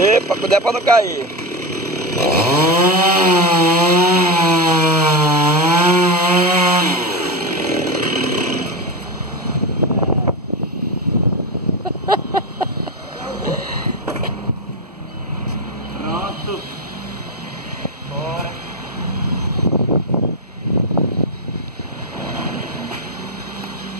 Epa, cuidado pra não cair. Pronto. Bora.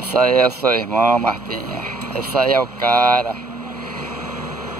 Essa aí é sua irmã, Martinha. Essa aí é o cara.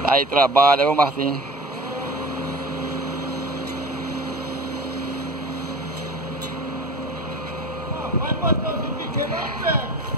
Aí trabalha, viu, Martinho?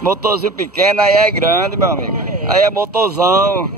Motorzinho pequeno aí é grande, meu amigo. Aí é motorzão.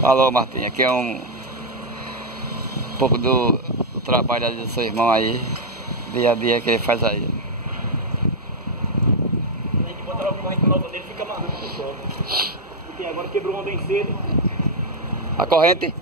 Falou, Martinho. Aqui é um pouco do trabalho ali do seu irmão aí. Dia a dia que ele faz aí. A gente bota logo a corrente nova dele, fica amarrando no solo. Porque agora quebrou uma bem cedo. A corrente?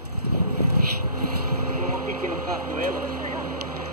Quebrou uma pequena com ela.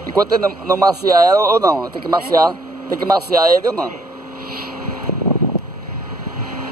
Enquanto ele não maciar ela ou não? Tem que maciar. Tem que maciar ele ou não?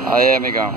Aí, amigão.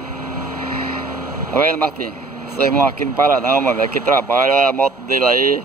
Tá vendo, Martinho? Seu irmão aqui não para não, mano. Aqui trabalha, a moto dele aí.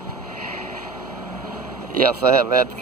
E a serra elétrica.